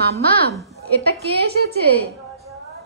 মাম্মা এটা কে এসেছে?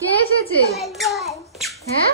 কে এসেছে? হ্যাঁ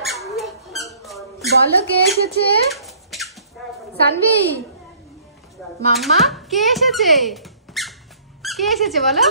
বলো কে এসেছে? সানভি মাম্মা কে এসেছে? কে এসেছে বলো?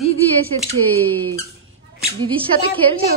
দিদি এসেছে। দিদির সাথে খেলছো?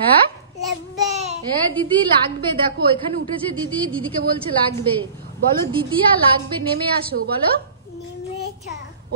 হ্যাঁ দিদি লাগবে, দেখো এখানে উঠেছে দিদি, দিদিকে বলছে লাগবে। বলো দিদিয়া লাগবে, নেমে আসো বলো।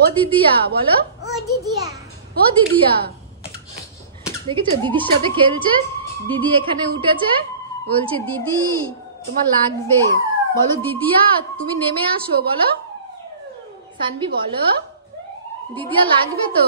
ও দিদিয়া বলো। ও দিদিয়া দেখেছো দিদির সাথে খেলছে। দিদি এখানে উঠেছে, বলছে দিদি তোমার লাগবে। বলো দিদিয়া তুমি নেমে আসো বলো। সানভি বলো দিদিয়া লাগবে তো।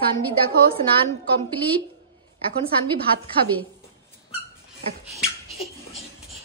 সানভি দেখো স্নান কমপ্লিট, এখন সানভি ভাত খাবে।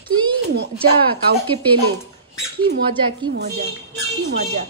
কি মজা কাউকে পেলে, কি মজা কি মজা কি মজা।